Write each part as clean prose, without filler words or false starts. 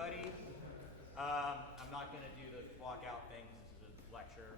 everybody. I'm not going to do the walkout thing. This is a lecture.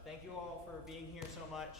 Thank you all for being here so much.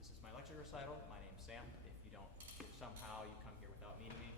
This is my lecture recital. My name's Sam. If somehow you come here without meeting me.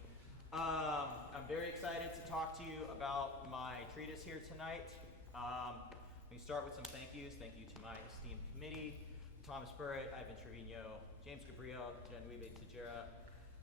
I'm very excited to talk to you about my treatise here tonight. Let me start with some thank yous. Thank you to my esteemed committee, Thomas Burritt, Ivan Trevino, James Gabriel, Genuive Tejera,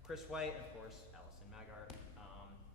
Chris White, and of course, Alison Maggart.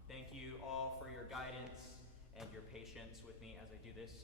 Thank you all for your guidance and your patience with me as I do this.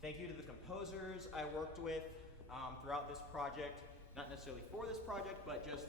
Thank you to the composers I worked with throughout this project, not necessarily for this project, but just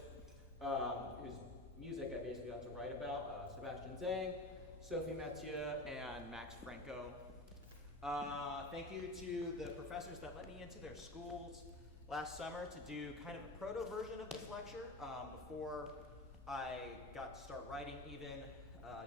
whose music I basically got to write about. Sebastian Zhang, Sophie Mathieu, and Max Franco. Thank you to the professors that let me into their schools last summer to do kind of a proto version of this lecture before I got to start writing even.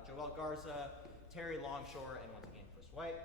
Joel Garza, Terry Longshore, and once again, Chris White.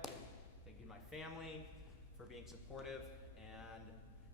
Thank you to my family for being supportive, and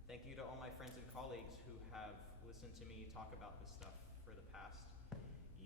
thank you to all my friends and colleagues who have listened to me talk about this stuff for the past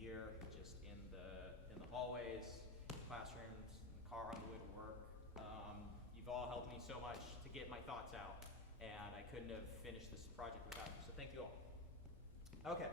year, just in the hallways, classrooms, in the car on the way to work. You've all helped me so much to get my thoughts out, and I couldn't have finished this project without you, so thank you all. Okay,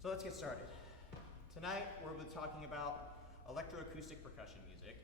so let's get started. Tonight, we'll be talking about electroacoustic percussion music.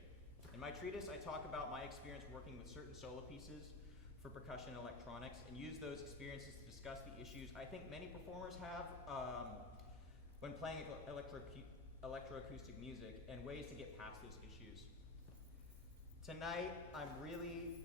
In my treatise, I talk about my experience working with certain solo pieces for percussion and electronics and use those experiences to discuss the issues I think many performers have when playing electroacoustic music and ways to get past those issues. Tonight, I'm really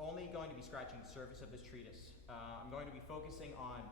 only going to be scratching the surface of this treatise. I'm going to be focusing on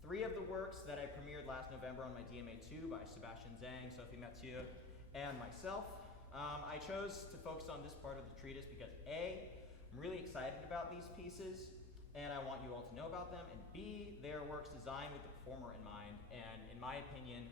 3 of the works that I premiered last November on my DMA 2 by Sebastian Zhang, Sophie Mathieu, and myself. I chose to focus on this part of the treatise because A, I'm really excited about these pieces, and I want you all to know about them, and B, they are works designed with the performer in mind, and in my opinion,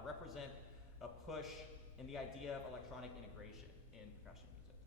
represent a push in the idea of electronic integration in percussion music.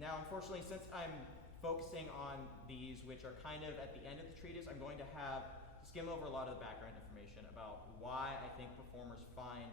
Now, unfortunately, since I'm focusing on these, which are kind of at the end of the treatise, I'm going to skim over a lot of the background information about why I think performers find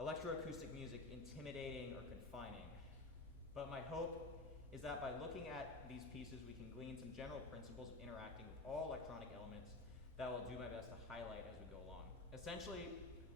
electroacoustic music intimidating or confining. But my hope is that by looking at these pieces, we can glean some general principles of interacting with all electronic elements that I'll do my best to highlight as we go along. Essentially,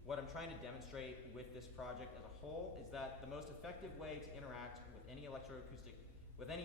what I'm trying to demonstrate with this project as a whole is that the most effective way to interact with any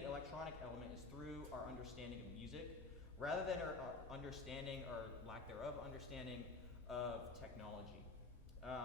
electronic element is through our understanding of music, rather than our understanding, or lack thereof, understanding of technology,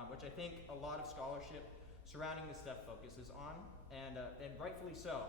which I think a lot of scholarship surrounding this stuff focuses on, and rightfully so.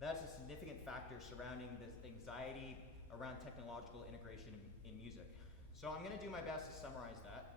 That's a significant factor surrounding this anxiety around technological integration in music. So I'm going to do my best to summarize that.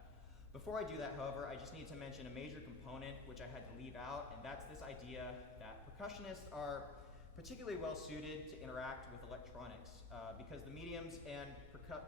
Before I do that, however, I just need to mention a major component which I had to leave out, and that's this idea that percussionists are particularly well suited to interact with electronics because the mediums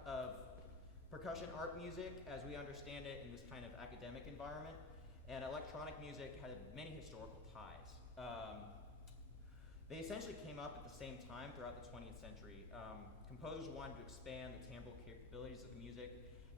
of percussion art music, as we understand it in this kind of academic environment, and electronic music had many historical ties. They essentially came up at the same time throughout the 20th century. Composers wanted to expand the timbral capabilities of the music,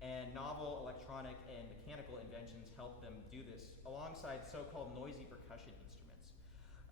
and novel electronic and mechanical inventions helped them do this, alongside so-called noisy percussion instruments.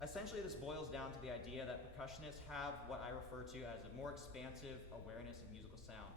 Essentially, this boils down to the idea that percussionists have what I refer to as a more expansive awareness of musical sound.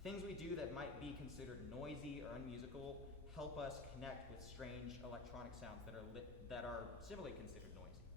Things we do that might be considered noisy or unmusical help us connect with strange electronic sounds that are similarly considered noisy.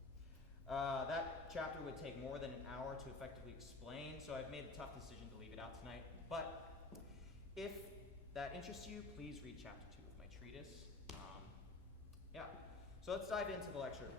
That chapter would take more than an hour to effectively explain, so I've made the tough decision to leave it out tonight. But if that interests you, please read chapter 2 of my treatise. So let's dive into the lecture.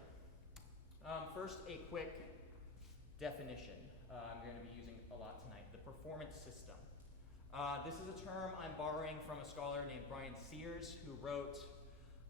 First, a quick definition I'm going to be using a lot tonight: the performance system. This is a term I'm borrowing from a scholar named Brian Sears, who wrote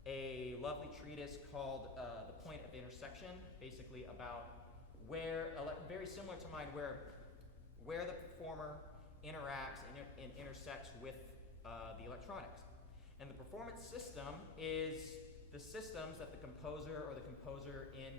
a lovely treatise called The Point of Intersection, basically about very similar to mine, where the performer interacts and intersects with the electronics. And the performance system is the systems that the composer or the composer in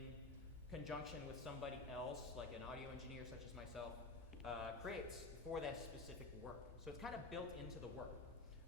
conjunction with somebody else, like an audio engineer such as myself, creates for that specific work. So it's kind of built into the work.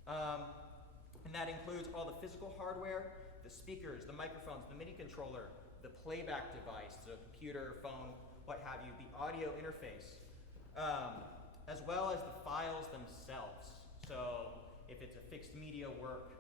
And that includes all the physical hardware, the speakers, the microphones, the MIDI controller, the playback device, the computer, phone, what have you, the audio interface, as well as the files themselves. So if it's a fixed media work,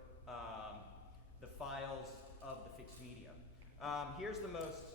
the files of the fixed media. Here's the most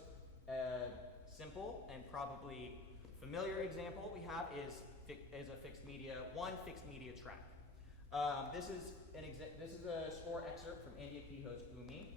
simple and probably familiar example we have is a fixed media, one fixed media track. This is a score excerpt from Andy Akiho's Umi.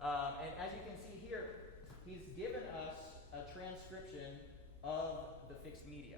And as you can see here, he's given us a transcription of the fixed media.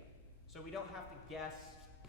So we don't have to guess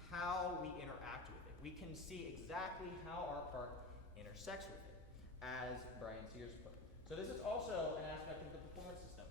how we interact with it. We can see exactly how our part intersects with it, as Brian Sears put. So this is also an aspect of the performance system.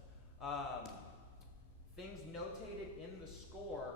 Things notated in the score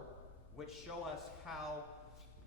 which show us how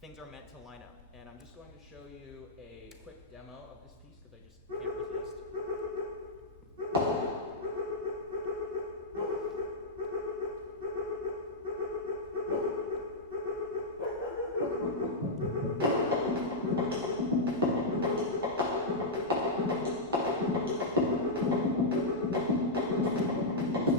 things are meant to line up. And I'm just going to show you a quick demo of this piece because I just can't resist.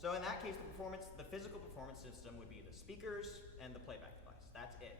So in that case, the physical performance system would be the speakers and the playback device. That's it.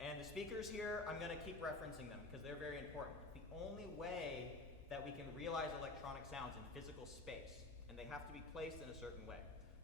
And the speakers here, I'm going to keep referencing them because they're very important. The only way that we can realize electronic sounds in physical space, and they have to be placed in a certain way.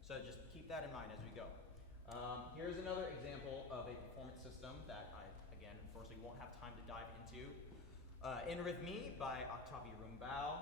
So just keep that in mind as we go. Here's another example of a performance system that I, again, unfortunately won't have time to dive into. In Rhythmie by Octavie Rumbau.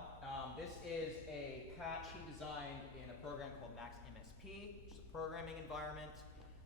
This is a patch he designed in a program called Max MSP, which is a programming environment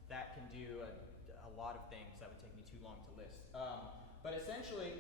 that can do a lot of things that would take me too long to list. But essentially,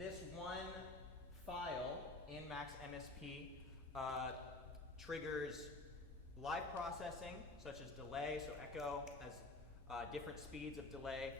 this one file in Max MSP triggers live processing, such as delay, so echo has different speeds of delay,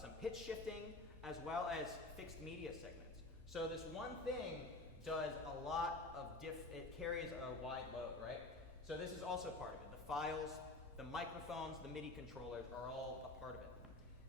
some pitch shifting, as well as fixed media segments. So this one thing does a lot of it carries a wide load, right? So this is also part of it. The files, the microphones, the MIDI controllers are all a part of it.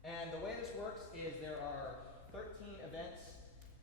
And the way this works is there are 13 events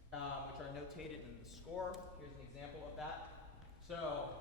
which are notated in the score. Here's an example of that. So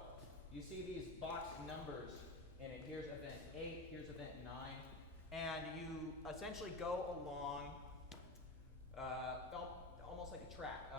you see these boxed numbers in it. Here's event 8, here's event 9. And you essentially go along almost like a track.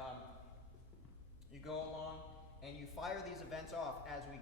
You go along and you fire these events off as you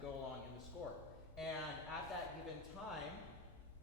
go along in the score. And at that given time,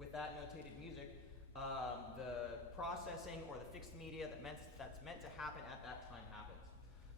with that notated music, the processing or the fixed media that's meant to happen at that time happens.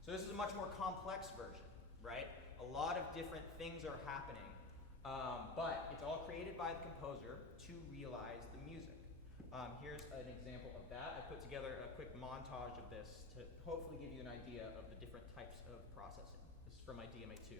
So this is a much more complex version, right? A lot of different things are happening, but it's all created by the composer to realize the music. Here's an example of that. I put together a quick montage of this to hopefully give you an idea of the different types of processing. This is from my DMA 2.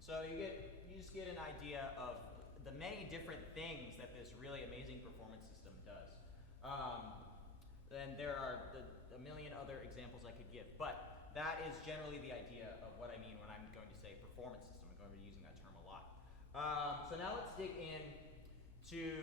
So you just get an idea of the many different things that this really amazing performance system does. Then there are a million other examples I could give, but that is generally the idea of what I mean when I'm going to say performance system. I'm going to be using that term a lot. So now let's dig in to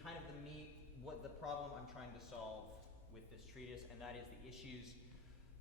kind of the meat, what the problem I'm trying to solve with this treatise, and that is the issues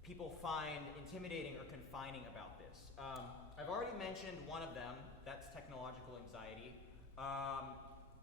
people find intimidating or confining about this. I've already mentioned one of them, that's technological anxiety.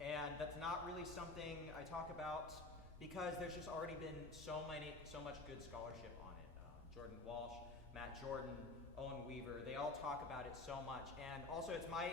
And that's not really something I talk about because there's just already been so much good scholarship on it. Jordan Walsh, Matt Jordan, Owen Weaver, they all talk about it so much. And also it's my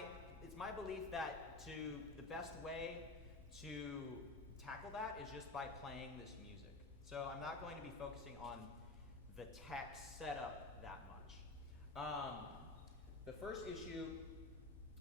belief that the best way to tackle that is just by playing this music. So I'm not going to be focusing on the tech setup that much. The first issue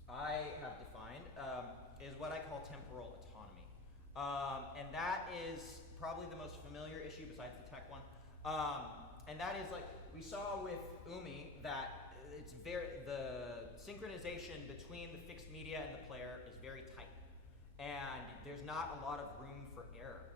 I have defined is what I call temporal autonomy. And that is probably the most familiar issue besides the tech one. And that is like, we saw with Umi that the synchronization between the fixed media and the player is very tight. And there's not a lot of room for error.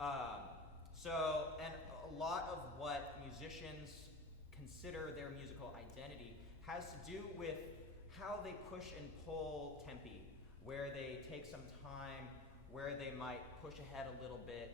And a lot of what musicians consider their musical identity has to do with how they push and pull tempi, where they take some time, where they might push ahead a little bit.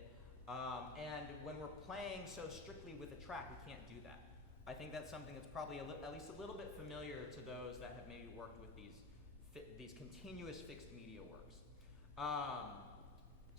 And when we're playing so strictly with a track, we can't do that. I think that's something that's probably at least a little bit familiar to those that have maybe worked with these continuous fixed media works.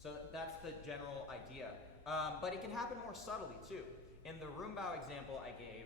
So that's the general idea. But it can happen more subtly too. In the Rumbau example I gave,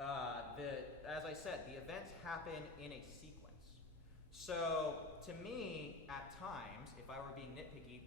as I said, the events happen in a sequence. So to me, at times, if I were being nitpicky,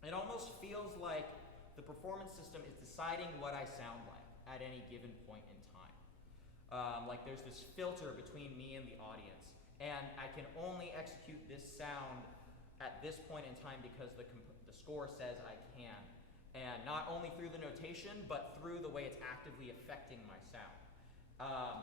it almost feels like the performance system is deciding what I sound like at any given point in time. Like there's this filter between me and the audience, and I can only execute this sound at this point in time because the score says I can. And not only through the notation, but through the way it's actively affecting my sound.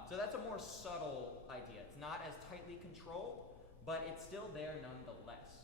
So that's a more subtle idea. It's not as tightly controlled, but it's still there nonetheless.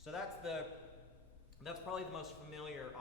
So that's probably the most familiar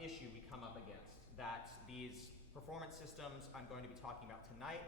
issue we come up against, that these performance systems I'm going to be talking about tonight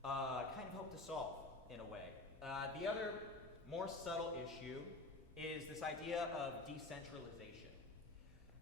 kind of hope to solve in a way. The other more subtle issue is this idea of decentralization.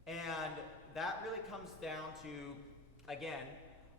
And that really comes down to, again,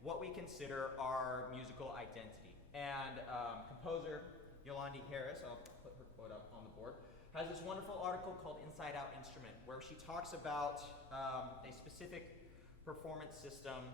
what we consider our musical identity. And composer Yolandi Harris, I'll put her quote up on the board, has this wonderful article called Inside Out Instrument, where she talks about a specific performance system,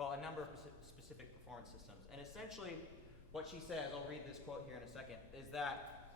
well, a number of specific performance systems. And essentially, what she says, I'll read this quote here in a second, is that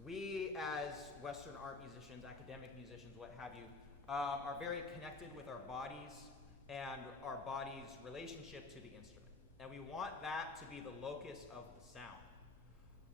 we as Western art musicians, academic musicians, what have you, are very connected with our bodies and our body's relationship to the instrument. And we want that to be the locus of the sound.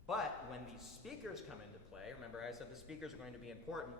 But when these speakers come into play, remember I said the speakers are going to be important,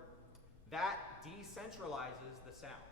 that decentralizes the sound.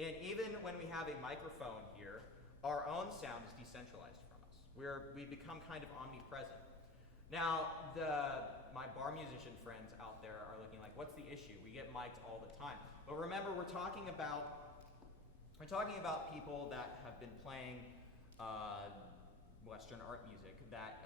And even when we have a microphone here, our own sound is decentralized from us. We become kind of omnipresent. Now, my bar musician friends out there are looking like, what's the issue? We get mic'd all the time. But remember, we're talking about people that have been playing Western art music that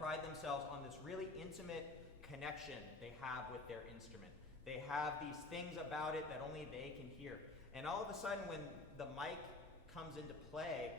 pride themselves on this really intimate connection they have with their instrument. They have these things about it that only they can hear. And all of a sudden, when the mic comes into play,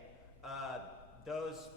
those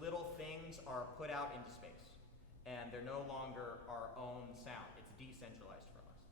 little things are put out into space. And they're no longer our own sound. It's decentralized from us.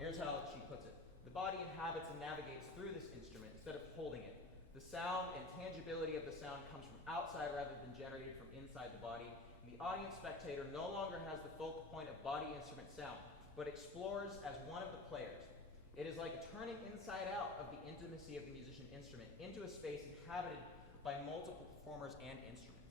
Here's how she puts it. The body inhabits and navigates through this instrument instead of holding it. The sound and tangibility of the sound comes from outside rather than generated from inside the body. And the audience spectator no longer has the focal point of body instrument sound, but explores as one of the players. It is like a turning inside out of the intimacy of the musician instrument into a space inhabited by multiple performers and instruments.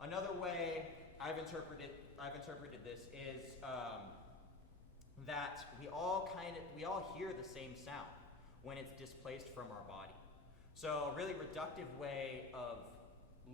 Another way I've interpreted this is that we all hear the same sound when it's displaced from our body. So a really reductive way of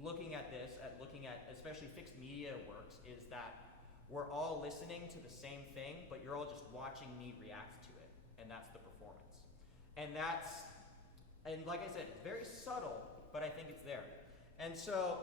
looking at this, at looking at especially fixed media works, is that we're all listening to the same thing, but you're all just watching me react to it, and that's the performance. And like I said, it's very subtle, but I think it's there. And so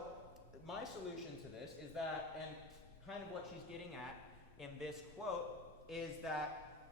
my solution to this is that, and kind of what she's getting at in this quote, is that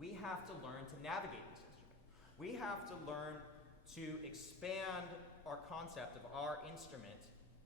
we have to learn to navigate this instrument. We have to learn to expand our concept of our instrument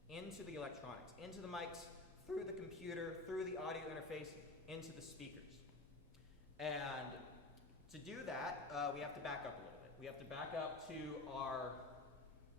into the electronics, into the mics, through the computer, through the audio interface, into the speakers. And to do that, we have to back up a little bit. We have to back up to our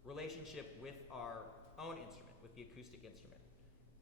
relationship with our own instrument, with the acoustic instrument.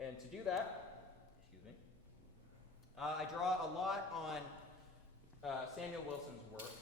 And to do that, excuse me, I draw a lot on Samuel Wilson's work,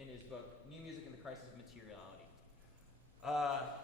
in his book, New Music and the Crisis of Materiality.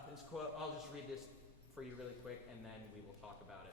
This quote, I'll just read this for you really quick, and then we will talk about it.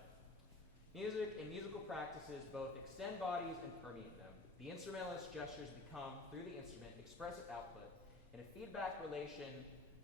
Music and musical practices both extend bodies and permeate them. The instrumentalist's gestures become, through the instrument, expressive output. In a feedback relation,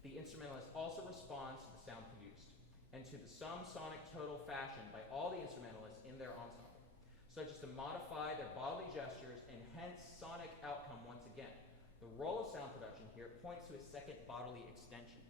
the instrumentalist also responds to the sound produced, and to the sum sonic total fashioned by all the instrumentalists in their ensemble, such as to modify their bodily gestures and hence sonic outcome once again. The role of sound production here points to a second bodily extension.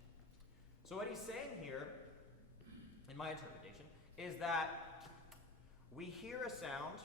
So what he's saying here, in my interpretation, is that we hear a sound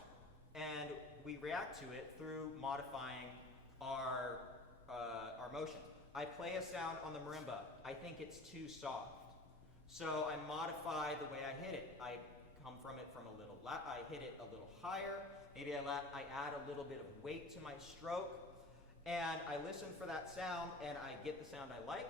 and we react to it through modifying our motions. I play a sound on the marimba. I think it's too soft. So I modify the way I hit it. I come from it from I hit it a little higher. Maybe I add a little bit of weight to my stroke. And I listen for that sound and I get the sound I like.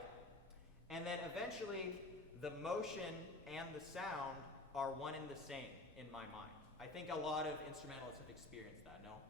And then eventually the motion and the sound are one and the same in my mind. I think a lot of instrumentalists have experienced that, no?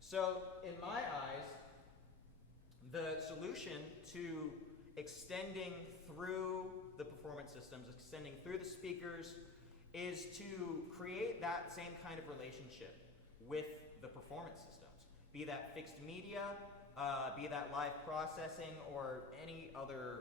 So in my eyes, the solution to extending through the performance systems, extending through the speakers, is to create that same kind of relationship with the performance systems. Be that fixed media, be that live processing, or any other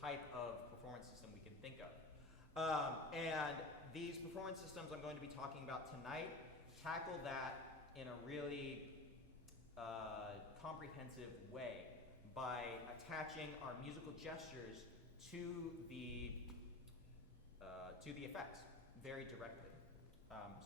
type of performance system we can think of. And these performance systems I'm going to be talking about tonight tackle that in a really comprehensive way by attaching our musical gestures to the effects very directly.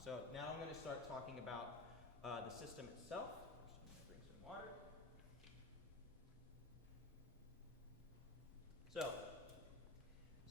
So now I'm going to start talking about the system itself. First, I'm going to bring some water. So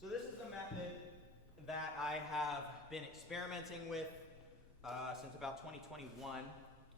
this is the method that I have been experimenting with since about 2021.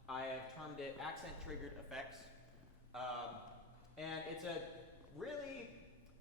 I have termed it accent-triggered effects. And it's a really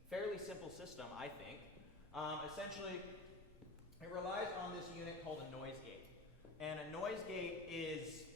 fairly simple system, I think. Essentially, it relies on this unit called a noise gate. And a noise gate is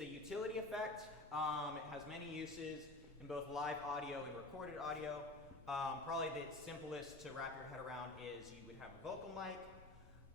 a utility effect. It has many uses in both live audio and recorded audio. Probably the simplest to wrap your head around is you would have a vocal mic,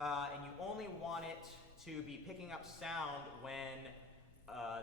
and you only want it to be picking up sound when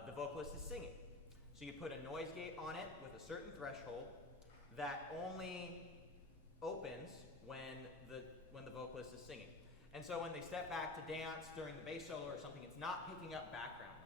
the vocalist is singing. So you put a noise gate on it with a certain threshold that only opens when the vocalist is singing. And so when they step back to dance during the bass solo or something, it's not picking up background noise.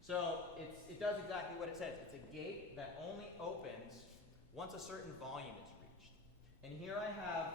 So it does exactly what it says. It's a gate that only opens once a certain volume is reached. And here I have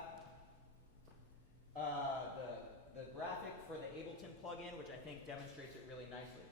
the graphic for the Ableton plugin, which I think demonstrates it really nicely.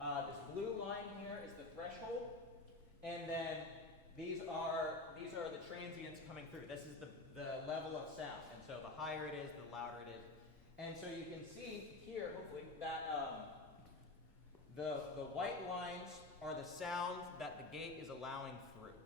This blue line here is the threshold, and then these are the transients coming through. This is the level of sound, and so the higher it is, the louder it is. And so you can see here, hopefully, that the white lines are the sounds that the gate is allowing through.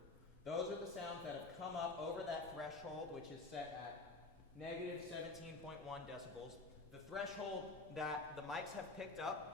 Those are the sounds that have come up over that threshold, which is set at negative 17.1 decibels. The threshold that the mics have picked up,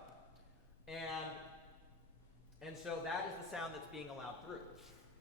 and so that is the sound that's being allowed through.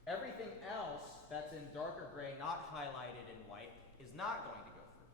Everything else that's in darker gray, not highlighted in white, is not going to go through.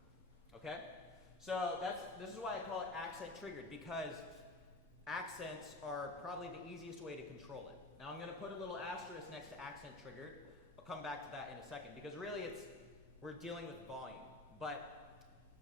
Okay? So this is why I call it accent triggered, because accents are probably the easiest way to control it. Now I'm going to put a little asterisk next to accent triggered, a come back to that in a second, because really we're dealing with volume. But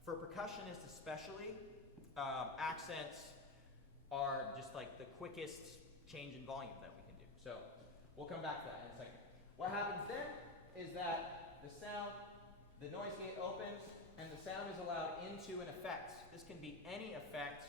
for percussionists especially, accents are just like the quickest change in volume that we can do. So we'll come back to that in a second. What happens then is that the noise gate opens and the sound is allowed into an effect. This can be any effect,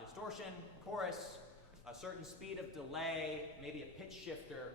distortion, chorus, a certain speed of delay, maybe a pitch shifter,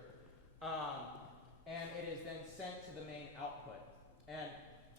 and it is then sent to the main output. And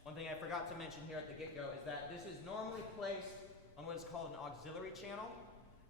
one thing I forgot to mention here at the get-go is that this is normally placed on what is called an auxiliary channel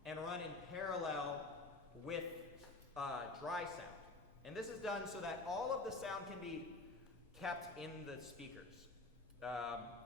and run in parallel with dry sound. And this is done so that all of the sound can be kept in the speakers.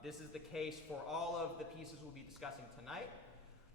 This is the case for all of the pieces we'll be discussing tonight.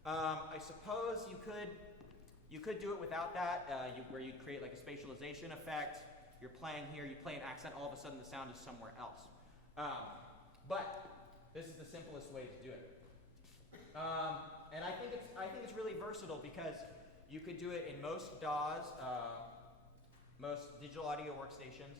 I suppose you could do it without that, where you create like a spatialization effect. You're playing here, you play an accent, all of a sudden the sound is somewhere else. But this is the simplest way to do it. And I think it's really versatile because you could do it in most DAWs, most digital audio workstations.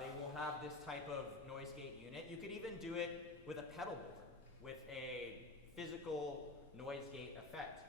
They will have this type of noise gate unit. You could even do it with a pedal board, with a physical noise gate effect.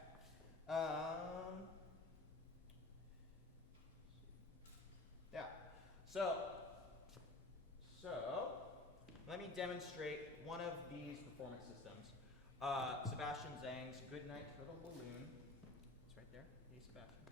Yeah. So let me demonstrate one of these performance systems. Sebastian Zhang's Goodnight Turtle Balloon. It's right there. Hey, Sebastian.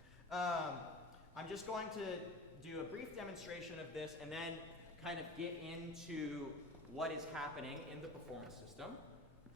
I'm just going to do a brief demonstration of this and then kind of get into what is happening in the performance system.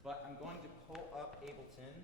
But I'm going to pull up Ableton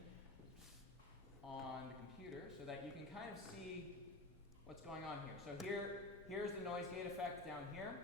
on the computer so that you can kind of see what's going on here. So here's the noise gate effect down here.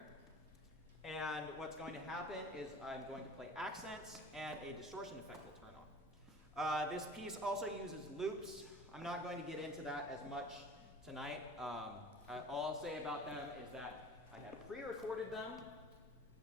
And what's going to happen is I'm going to play accents and a distortion effect will turn on. This piece also uses loops. I'm not going to get into that as much tonight. All I'll say about them is that I have pre-recorded them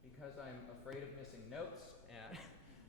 because I'm afraid of missing notes, and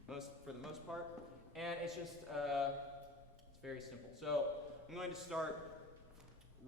for the most part. And it's just, it's very simple. So I'm going to start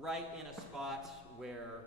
right in a spot where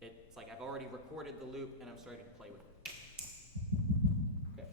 it's like I've already recorded the loop and I'm starting to play with it. Okay.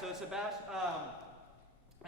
So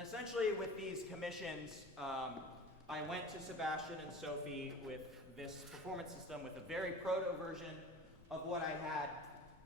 essentially with these commissions, I went to Sebastian and Sophie with this performance system with a very proto version of what I had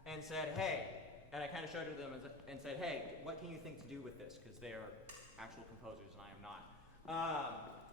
and said, hey, and I kind of showed it to them and said, hey, what can you think to do with this? Because they are actual composers and I am not.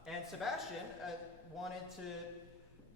And Sebastian wanted to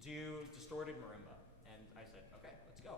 do distorted marimba. And I said, okay, let's go.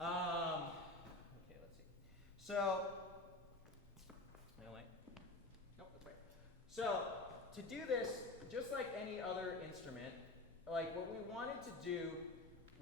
Okay, let's see. So, So, to do this, just like any other instrument, like what we wanted to do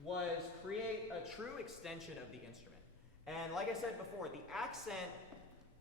was create a true extension of the instrument. And like I said before, the accent,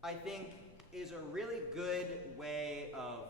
I think, is a really good way of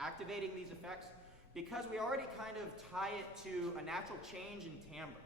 activating these effects because we already kind of tie it to a natural change in timbre,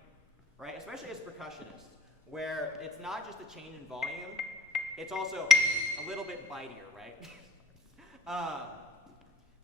right? Especially as percussionists, where it's not just a change in volume, It's also a little bit bitier, right? It's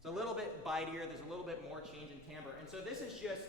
a little bit bitier, there's a little bit more change in timbre, and so this is just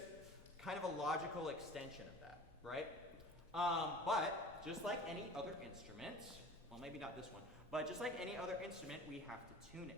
kind of a logical extension of that, right? But just like any other instrument, well, maybe not this one, but just like any other instrument, we have to tune it.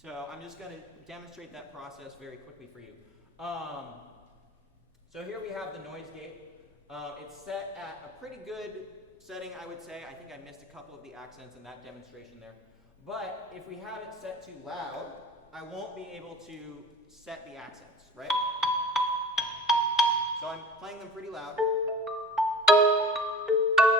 So I'm just going to demonstrate that process very quickly for you. So here we have the noise gate. It's set at a pretty good setting, I would say. I think I missed a couple of the accents in that demonstration there. But if we have it set too loud, I won't be able to set the accents, right? So I'm playing them pretty loud.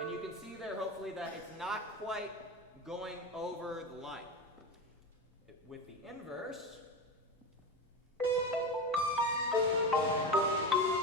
And you can see there, hopefully, that it's not quite going over the line. With the inverse,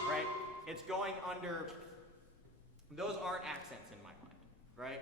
right, it's going under, those aren't accents in my mind, right?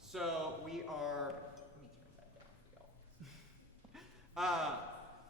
So we are, let me turn that down for y'all.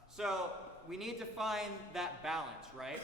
So we need to find that balance, right?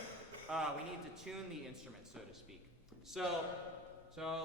We need to tune the instrument, so to speak. So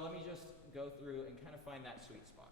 let me just go through and kind of find that sweet spot.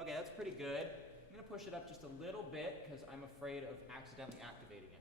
Okay, that's pretty good. I'm going to push it up just a little bit because I'm afraid of accidentally activating it.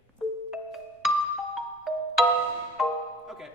Okay,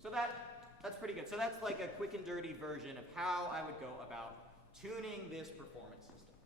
so that's pretty good. So that's like a quick and dirty version of how I would go about tuning this performance system.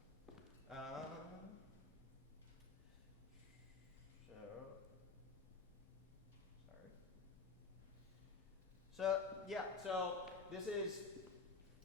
So this is,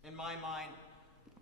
in my mind,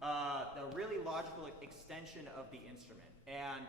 the really logical extension of the instrument. And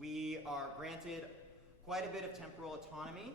we are granted quite a bit of temporal autonomy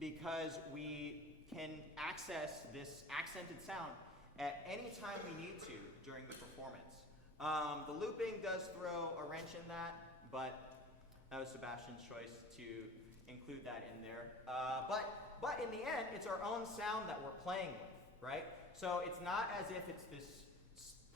because we can access this accented sound at any time we need to during the performance. The looping does throw a wrench in that, but that was Sebastian's choice to include that in there. But in the end, it's our own sound that we're playing with, right? So it's not as if it's this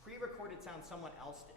pre-recorded sound someone else did.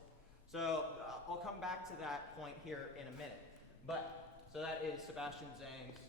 So I'll come back to that point here in a minute. But, so that is Sebastian Zhang's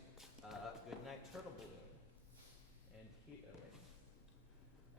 Goodnight Turtle Balloon.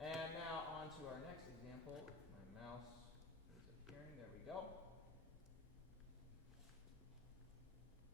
And now on to our next example. My mouse is appearing, there we go.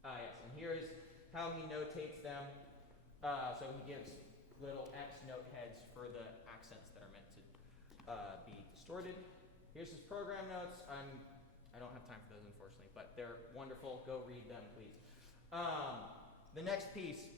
Yes, and here is how he notates them. So he gives little X note heads for the accents that are meant to be distorted. Here's his program notes. I don't have time for those, unfortunately, but they're wonderful. Go read them, please. The next piece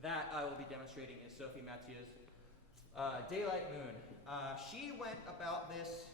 that I will be demonstrating is Sophie Mathieu's Daylight Moon. She went about this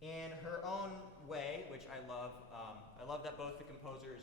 in her own way, which I love. I love that both the composers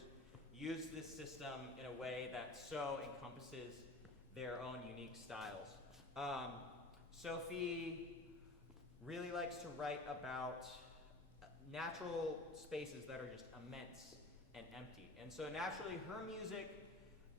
use this system in a way that so encompasses their own unique styles. Sophie really likes to write about natural spaces that are just immense and empty. And so naturally her music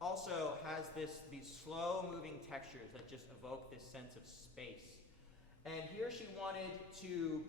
also has these slow moving textures that just evoke this sense of space. And here she wanted to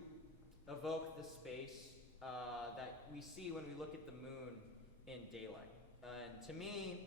evoke the space that we see when we look at the moon in daylight. And to me,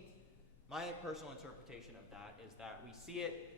my personal interpretation of that is that we see it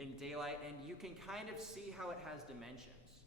in daylight and you can kind of see how it has dimensions.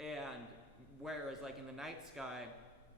And whereas like in the night sky,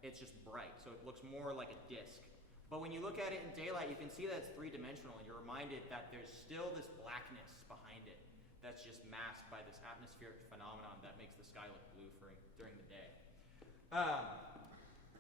it's just bright, so it looks more like a disc. But when you look at it in daylight, you can see that it's three-dimensional and you're reminded that there's still this blackness behind it that's just masked by this atmospheric phenomenon that makes the sky look blue during the day.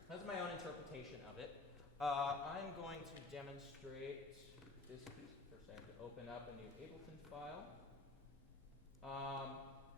That's my own interpretation of it. I'm going to demonstrate this piece. First I have to open up a new Ableton file.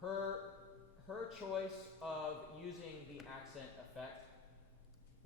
Her choice of using the accent effect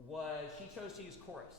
was she chose to use chorus.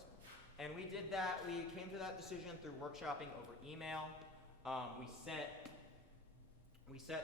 And we did that, we came to that decision through workshopping over email. We set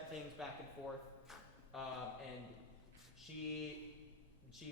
things back and forth, and she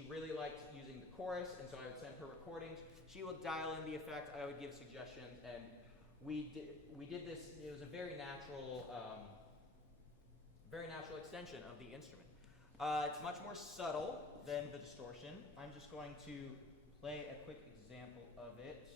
really liked using the chorus, and so I would send her recordings. She would dial in the effect, I would give suggestions, and we did this. It was a very natural extension of the instrument. It's much more subtle than the distortion. I'm just going to play a quick example of it.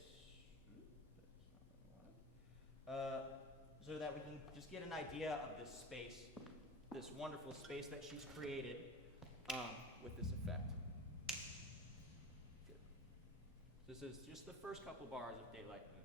so that we can just get an idea of this space, this wonderful space that she's created with this effect. Good. This is just the first couple bars of Daylight Moon.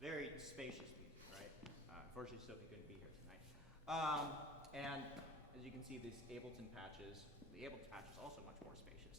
Very spacious music, right? Unfortunately, Sophie couldn't be here tonight. And as you can see, these Ableton patches, the Ableton patch is also much more spacious.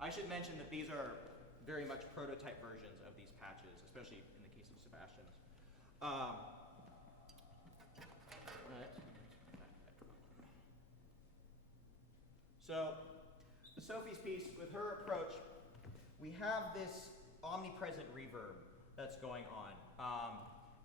I should mention that these are very much prototype versions of these patches, especially in the case of Sebastian's. So, the Sophie's piece, with her approach, we have this omnipresent reverb that's going on.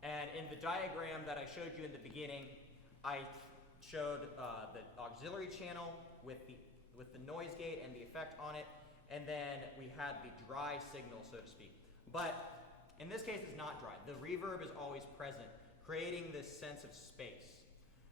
And in the diagram that I showed you in the beginning, I showed the auxiliary channel with the noise gate and the effect on it, and then we had the dry signal, so to speak. But in this case, it's not dry. The reverb is always present, creating this sense of space.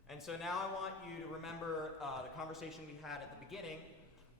And so now I want you to remember the conversation we had at the beginning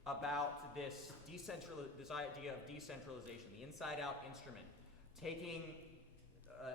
about this idea of decentralization, the inside-out instrument, taking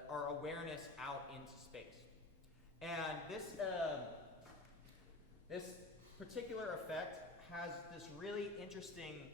our awareness out into space. And this particular effect has this really interesting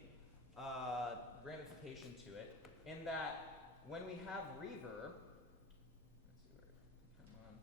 ramification to it, in that when we have reverb, let's see where it come on.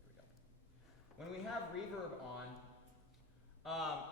There we go. When we have reverb on,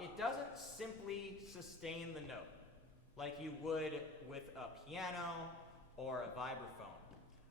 it doesn't simply sustain the note like you would with a piano or a vibraphone.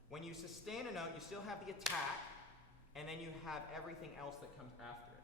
When you sustain a note, you still have the attack, and then you have everything else that comes after it.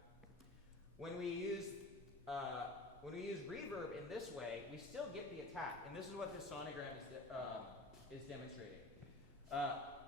When we use reverb in this way, we still get the attack, and this is what this sonogram is demonstrating.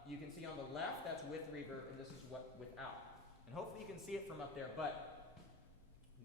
You can see on the left, that's with reverb, and this is what without. And hopefully you can see it from up there, but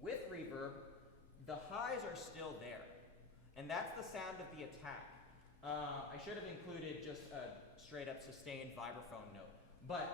with reverb, the highs are still there, and that's the sound of the attack. I should have included just a straight up sustained vibraphone note, but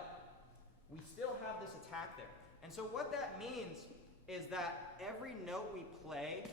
we still have this attack there. And so what that means is that every note we play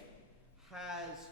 has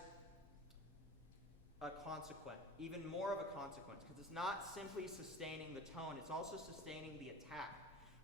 a consequence, even more of a consequence, because it's not simply sustaining the tone, it's also sustaining the attack.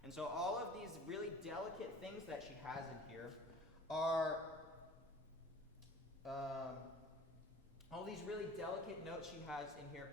And so all of these really delicate things that she has in here are all these really delicate notes she has in here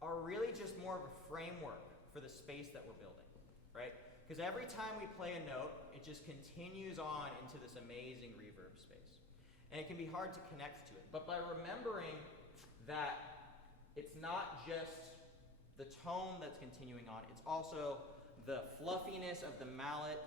are really just more of a framework for the space that we're building, right? Because every time we play a note, it just continues on into this amazing reverb space. And it can be hard to connect to it. But by remembering that it's not just the tone that's continuing on, it's also the fluffiness of the mallet,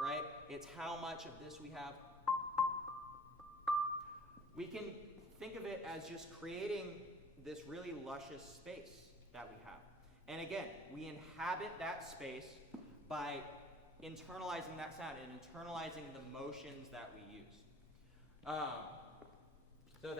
right? It's how much of this we have. We can think of it as just creating this really luscious space that we have. And again, we inhabit that space by internalizing that sound and internalizing the motions that we use. So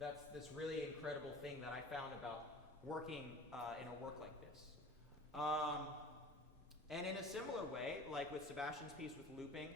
that's this really incredible thing that I found about working in a work like this. And in a similar way, like with Sebastian's piece with looping,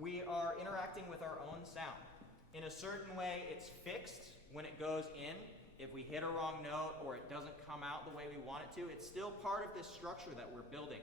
we are interacting with our own sound. In a certain way, it's fixed when it goes in. If we hit a wrong note or it doesn't come out the way we want it to, it's still part of this structure that we're building.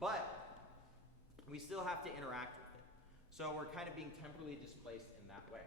But we still have to interact with it. So we're kind of being temporally displaced in that way.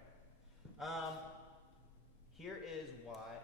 Here is why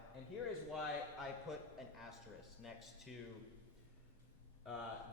I put an asterisk next to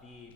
the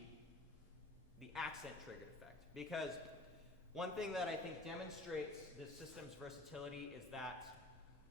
accent triggered effect. Because one thing that I think demonstrates this system's versatility is that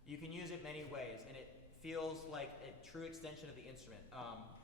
you can use it many ways, and it feels like a true extension of the instrument.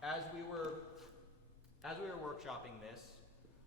As we were workshopping this,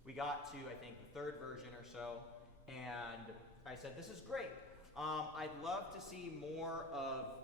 we got to, I think, the third version or so, and I said, this is great. I'd love to see more of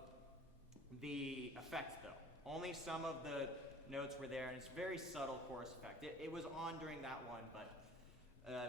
the effects, though. Only some of the notes were there, and it's very subtle chorus effect. It was on during that one, but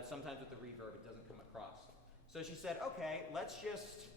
sometimes with the reverb, it doesn't come across. So she said, okay, let's just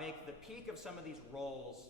make the peak of some of these rolls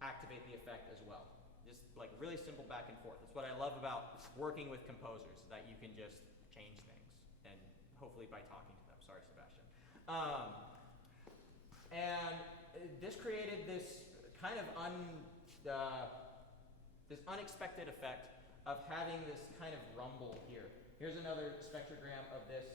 activate the effect as well. Just like really simple back and forth. That's what I love about working with composers, that you can just change things, and hopefully by talking to them. Sorry, Sebastian. And this created this kind of this unexpected effect of having this kind of rumble here. Here's another spectrogram of this,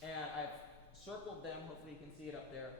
and I've circled them, hopefully you can see it up there,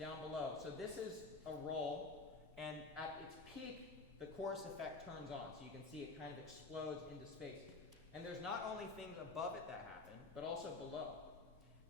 down below. So this is a roll, and at its peak, the chorus effect turns on, so you can see it kind of explodes into space. And there's not only things above it that happen, but also below.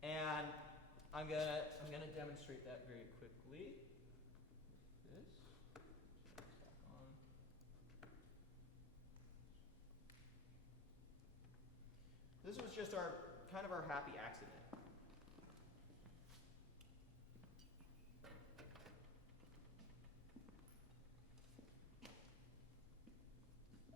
And I'm gonna demonstrate that very quickly. This was just our kind of our happy accident.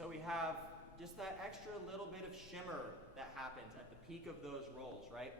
So we have just that extra little bit of shimmer that happens at the peak of those rolls, right?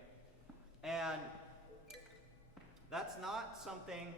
And that's not something,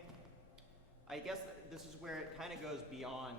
I guess this is where it kind of goes beyond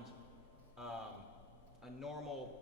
a normal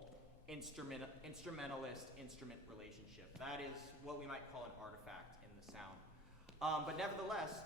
instrumentalist-instrument relationship. That is what we might call an artifact in the sound. But nevertheless,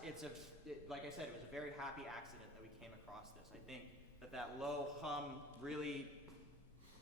like I said, it was a very happy accident that we came across this. I think that low hum really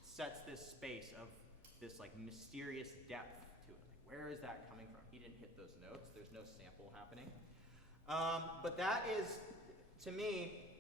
sets this space of this like mysterious depth to it. Like, where is that coming from? He didn't hit those notes. There's no sample happening. But that is, to me,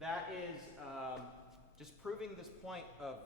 that is just proving this point of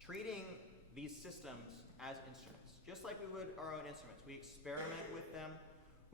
treating these systems as instruments, just like we would our own instruments. We experiment with them.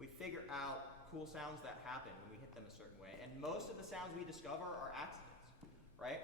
We figure out cool sounds that happen when we hit them a certain way. And most of the sounds we discover are accidents, right?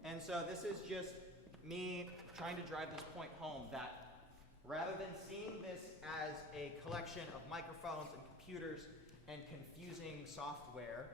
And so this is just me trying to drive this point home that rather than seeing this as a collection of microphones and computers and confusing software,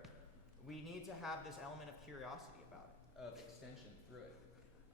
we need to have this element of curiosity about it, of extension through it.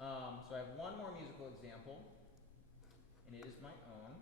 So I have one more musical example, and it is my own.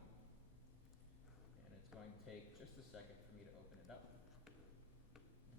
And it's going to take just a second for me to open it up.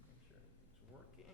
Make sure everything's working.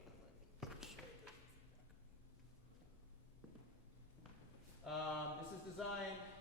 Let me show you.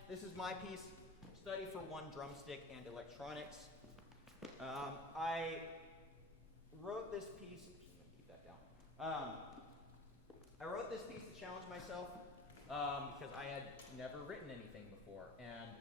This is my piece, Study for One Drumstick and Electronics. I wrote this piece, I'm just gonna keep that down. I wrote this piece to challenge myself because I had never written anything before. And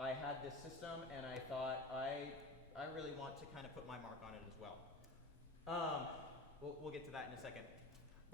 I had this system and I thought, I really want to kind of put my mark on it as well. We'll get to that in a second.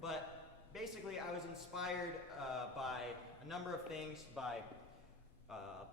But basically I was inspired by a number of things, by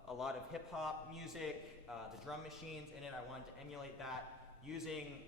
a lot of hip hop music, the drum machines in it. I wanted to emulate that using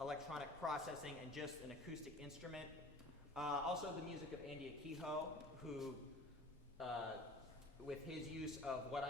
electronic processing and just an acoustic instrument. Also the music of Andy Akiho, who, with his use of what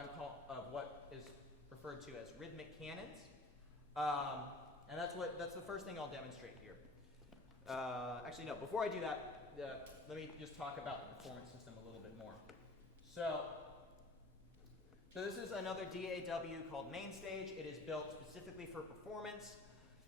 is referred to as rhythmic canons, and that's the first thing I'll demonstrate here. Actually, no. Before I do that, let me just talk about the performance system a little bit more. So this is another DAW called Mainstage. It is built specifically for performance.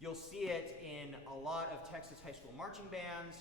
You'll see it in a lot of Texas high school marching bands,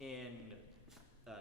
in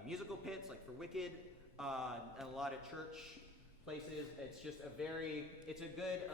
musical pits, like for Wicked, and a lot of church places. It's just a good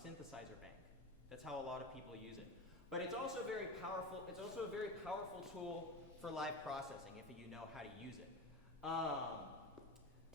synthesizer bank. That's how a lot of people use it. But it's also very powerful. It's also a very powerful tool for live processing if you know how to use it.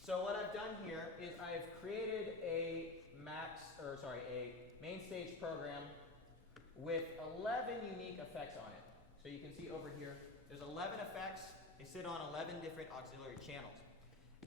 So what I've done here is I've created a Mainstage program with 11 unique effects on it. So you can see over here, there's 11 effects. They sit on 11 different auxiliary channels.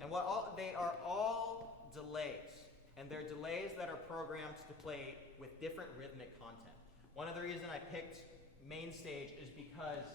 And they are all delays. And they're delays that are programmed to play with different rhythmic content. One of the reasons I picked Mainstage is because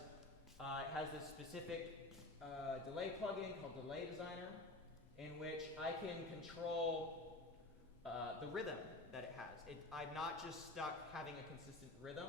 it has this specific delay plugin called Delay Designer, in which I can control the rhythm that it has. I'm not just stuck having a consistent rhythm.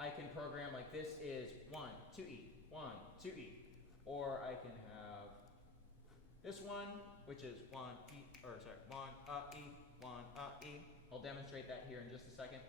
I can program like this is 1, 2E, 1, 2E. Or I can have this one, which is 1, E, 1, E, 1, E. I'll demonstrate that here in just a second.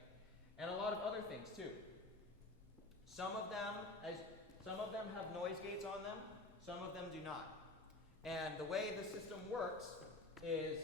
And a lot of other things too. Some of them have noise gates on them, some of them do not. And the way the system works is,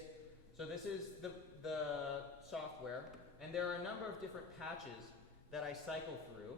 so this is the software, and there are a number of different patches that I cycle through.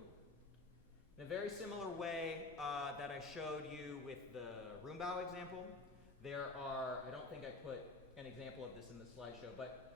In a very similar way that I showed you with the Roombau example, there are, I don't think I put an example of this in the slideshow, but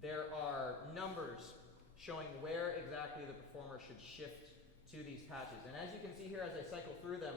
there are numbers showing where exactly the performer should shift to these patches. And as you can see here, as I cycle through them,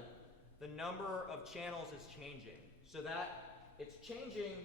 the number of channels is changing, so that it's changing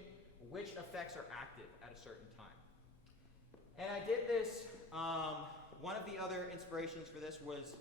which effects are active at a certain time. And I did this, one of the other inspirations for this was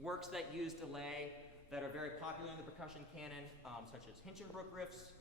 works that use delay that are very popular in the percussion canon, such as Hinchinbrook riffs,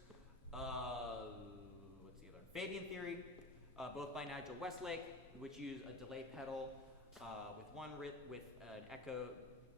what's the other? Fabian Theory, both by Nigel Westlake, which use a delay pedal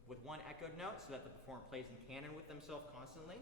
with one echoed note, so that the performer plays in canon with themselves constantly,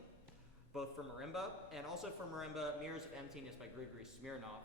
both for marimba, and also for marimba, Mirrors of Emptiness by Grigory Smirnov,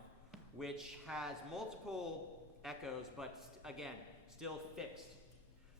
which has multiple echoes, but again, still fixed.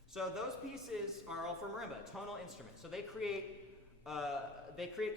So those pieces are all for marimba, tonal instruments. So they create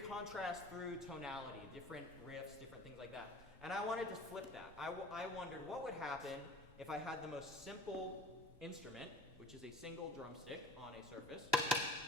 contrast through tonality, different riffs, different things like that. And I wanted to flip that. I wondered what would happen if I had the most simple instrument, which is a single drumstick on a surface.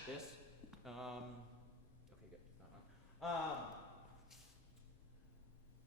This. Okay, good. Not on.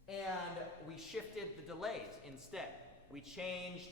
And we shifted the delays instead. We changed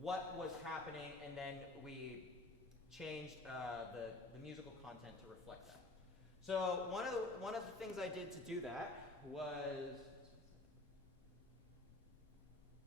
what was happening, and then we changed the musical content to reflect that. So one of the things I did to do that was,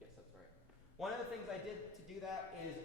yes, that's right. One of the things I did to do that is,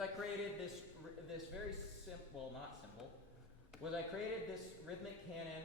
I created this very simple, not simple, I created this rhythmic canon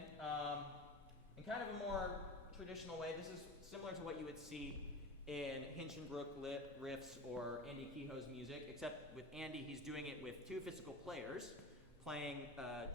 in kind of a more traditional way. This is similar to what you would see in Hinchinbrook riffs or Andy Kehoe's music, except with Andy, he's doing it with two physical players playing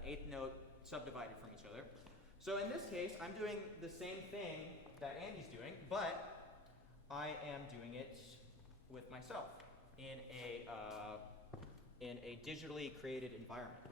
eighth note subdivided from each other. So in this case, I'm doing the same thing that Andy's doing, but I am doing it with myself in a digitally created environment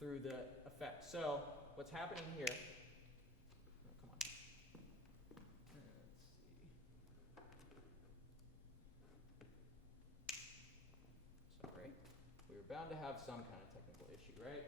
through the effects. So what's happening here? Oh, come on. Let's see. Sorry, we were bound to have some kind of technical issue, right?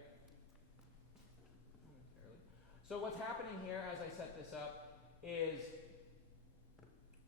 So what's happening here as I set this up is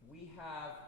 we have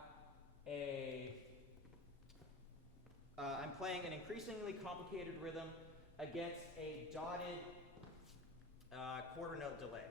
I'm playing an increasingly complicated rhythm against a dotted quarter note delay.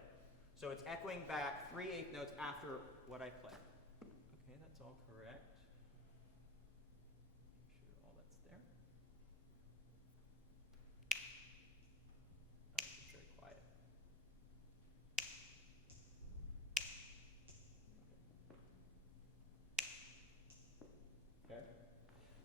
So it's echoing back 3/8 notes after what I play. Okay, that's all correct. Make sure all that's there. Oh, it's very quiet. Okay.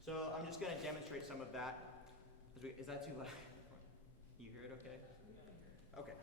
So I'm just going to demonstrate some of that. Is that too loud? You hear it okay? Okay.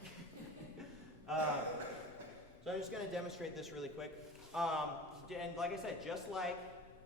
So I'm just going to demonstrate this really quick. And like I said, just like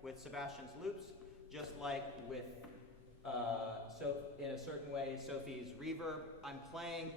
with Sebastian's loops, just like with, so in a certain way, Sophie's reverb, I'm playing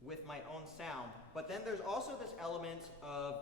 with my own sound. But then there's also this element of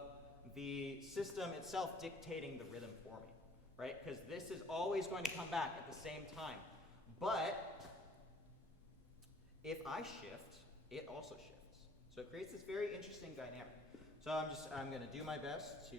the system itself dictating the rhythm for me, right? Because this is always going to come back at the same time. But if I shift, it also shifts. So it creates this very interesting dynamic. So I'm going to do my best to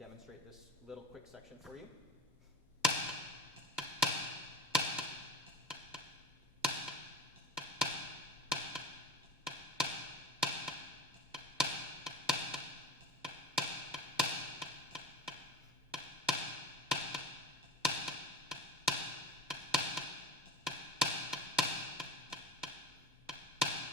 demonstrate this little quick section for you.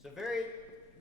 So very,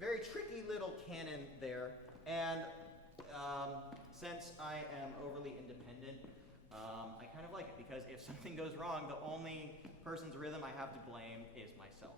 very tricky little canon there, and since I am overly independent, I kind of like it, because if something goes wrong, the only person's rhythm I have to blame is myself.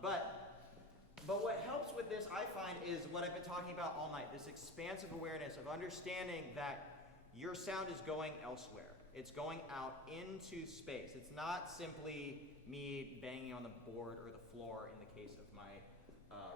But what helps with this, I find, is what I've been talking about all night, this expansive awareness of understanding that your sound is going elsewhere. It's going out into space. It's not simply me banging on the board or the floor in the case of my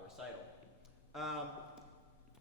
recital.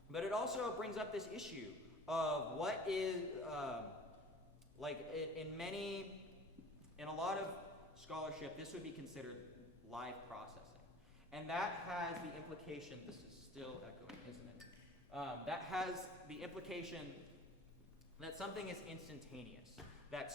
But it also brings up this issue of what is, in a lot of scholarship, this would be considered live processing. And that has the implication, this is still echoing, isn't it? That has the implication that something is instantaneous, that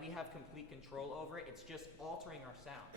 we have complete control over it. It's just altering our sound.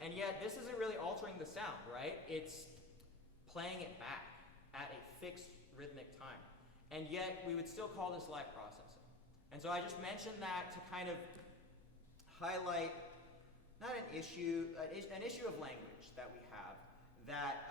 And yet this isn't really altering the sound, right? It's playing it back at a fixed rhythmic time. And yet we would still call this live processing. And so I just mentioned that to kind of highlight not an issue of language that we have that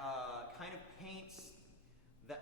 kind of paints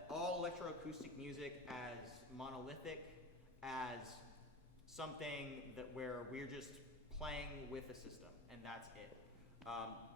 all electroacoustic music as monolithic, as something where we're just playing with a system, and that's it.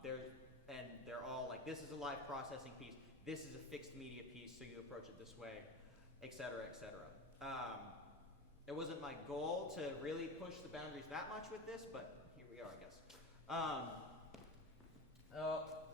They're all like, this is a live processing piece, this is a fixed media piece, so you approach it this way, et cetera, et cetera. It wasn't my goal to really push the boundaries that much with this, but here we are, I guess.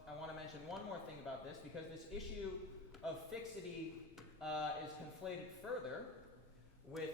I want to mention one more thing about this, because this issue of fixity is conflated further with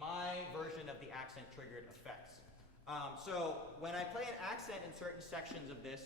my version of the accent-triggered effects. So when I play an accent in certain sections of this,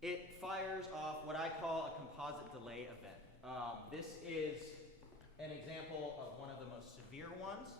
it fires off what I call a composite delay event. This is an example of one of the most severe ones.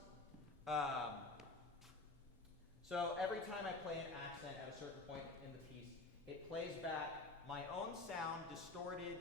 So every time I play an accent at a certain point in the piece, it plays back my own sound distorted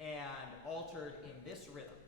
and altered in this rhythm.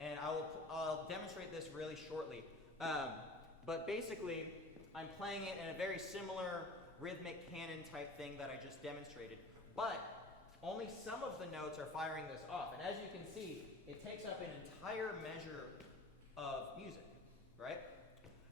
And I'll demonstrate this really shortly. But basically, I'm playing it in a very similar rhythmic canon type thing that I just demonstrated. But only some of the notes are firing this off. And as you can see, it takes up an entire measure of music, right?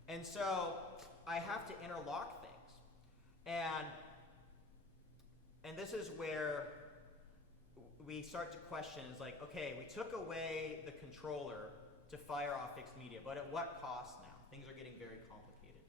And so I have to interlock things. And this is where we start to question, is like, okay, we took away the controller to fire off fixed media, but at what cost now? Things are getting very complicated.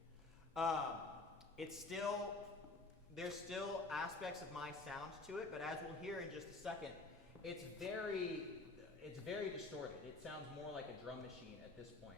There's still aspects of my sound to it, but as we'll hear in just a second, it's very it's very distorted. It sounds more like a drum machine at this point.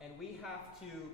And we have to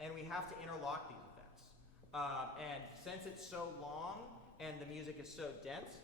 interlock these effects. And since it's so long and the music is so dense,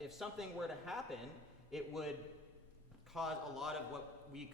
if something were to happen, it would cause a lot of what we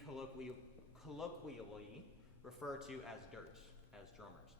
colloquially refer to as dirt, as drummers,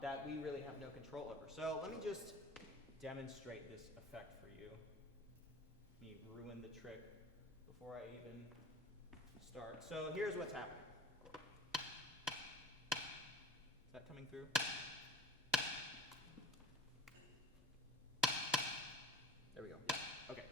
that we really have no control over. So let me just demonstrate this effect for you. Let me ruin the trick before I even start. So here's what's happening. Is that coming through? There we go. Okay.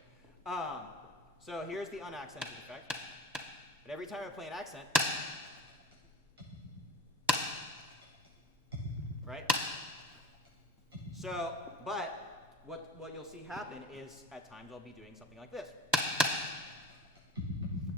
So here's the unaccented effect. But every time I play an accent, right? So, but what you'll see happen is at times I'll be doing something like this.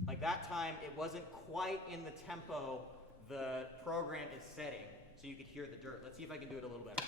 Like that time, it wasn't quite in the tempo the program is setting, so you could hear the dirt. Let's see if I can do it a little better.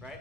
Right?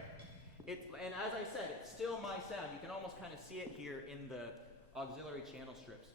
And as I said, it's still my sound. You can almost kind of see it here in the auxiliary channel strips.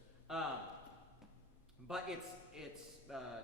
But it's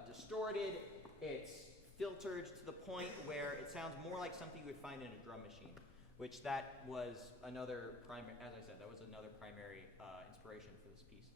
distorted, it's filtered to the point where it sounds more like something you would find in a drum machine, which that was another primary, as I said, that was another primary inspiration for this piece.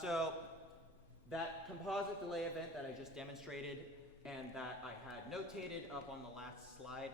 So that composite delay event that I just demonstrated and that I had notated up on the last slide,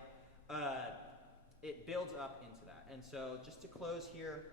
it builds up into that. And so just to close here,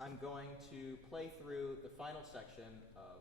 I'm going to play through the final section of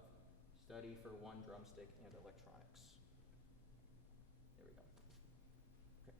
Study for One Drumstick and Electronics. There we go. Okay.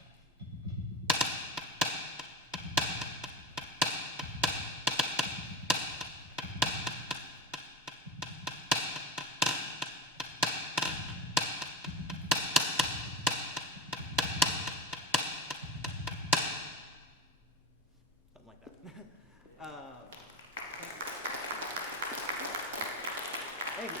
Thank you.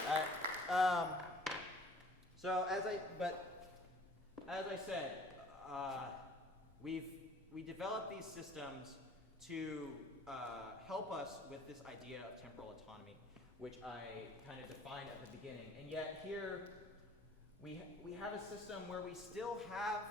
So as I said, we developed these systems to help us with this idea of temporal autonomy, which I kind of defined at the beginning. And yet here we have a system where we still have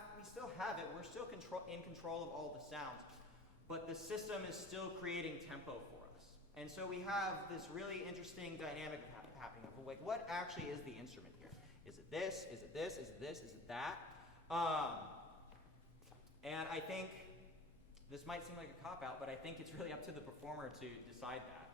it. We're still in control of all the sounds, but the system is still creating tempo for us. And so we have this really interesting dynamic happening of like, what actually is the instrument here? Is it this? Is it this? Is it this? Is it that? And I think this might seem like a cop-out, but I think it's really up to the performer to decide that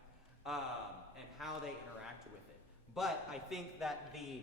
and how they interact with it. But I think that the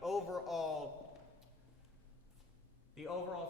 overall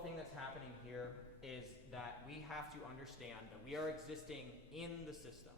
thing that's happening here is that we have to understand that we are existing in the system,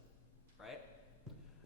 right?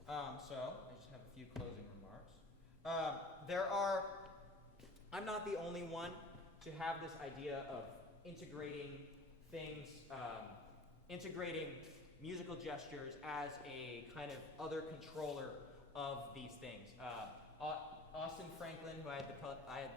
So I just have a few closing remarks. I'm not the only one to have this idea of integrating things, integrating musical gestures as a kind of other controller of these things. Austin Franklin, who I had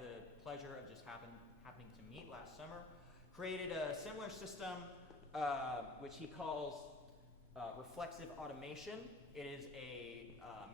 the pleasure of just happening to meet last summer, created a similar system, which he calls reflexive automation. It is a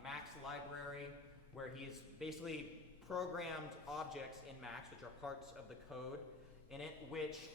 Max library where he's basically programmed objects in Max, which are parts of the code in it, which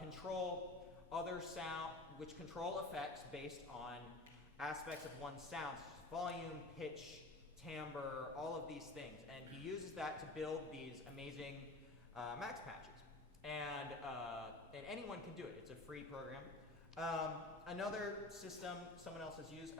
control effects based on aspects of one sound, volume, pitch, timbre, all of these things. And he uses that to build these amazing Max patches. And anyone can do it. It's a free program. Another system someone else has used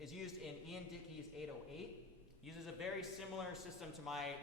is used in Ian Dickey's 808. Uses a very similar system to my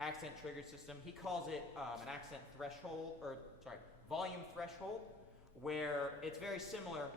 accent trigger system. He calls it an accent threshold, volume threshold, where it's very similar.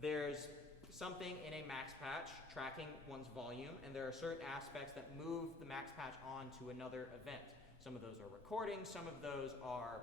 There's something in a max patch tracking one's volume, and there are certain aspects that move the max patch on to another event. Some of those are recordings, some of those are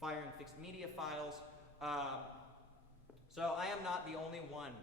firing fixed media files. So I am not the only one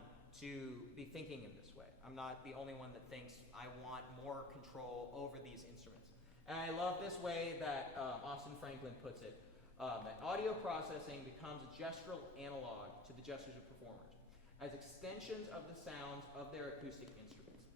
to be thinking in this way. I'm not the only one that thinks I want more control over these instruments. And I love this way that Austin Franklin puts it, that audio processing becomes a gestural analog to the gestures of performers, as extensions of the sounds of their acoustic instruments.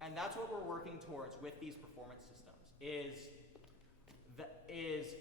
And that's what we're working towards with these performance systems, is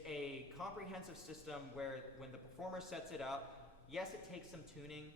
a comprehensive system where when the performer sets it up, yes, it takes some tuning,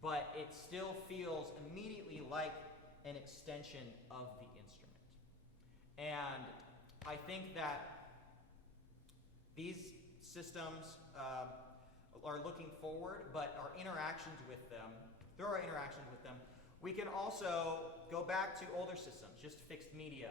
but it still feels immediately like an extension of the instrument. And I think that these systems are looking forward, but our interactions with them, through our interactions with them, we can also go back to older systems, just fixed media,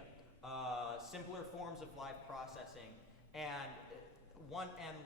simpler forms of live processing, and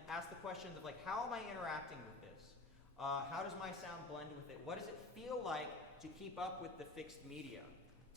ask the questions of like, how am I interacting with this? How does my sound blend with it? What does it feel like to keep up with the fixed media,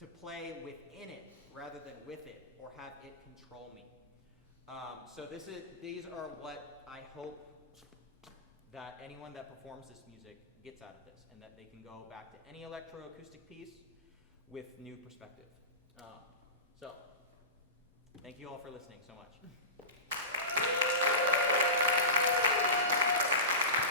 to play within it rather than with it, or have it control me? So these are what I hope that anyone that performs this music gets out of this, and that they can go back to any electroacoustic piece with new perspective. So, thank you all for listening so much.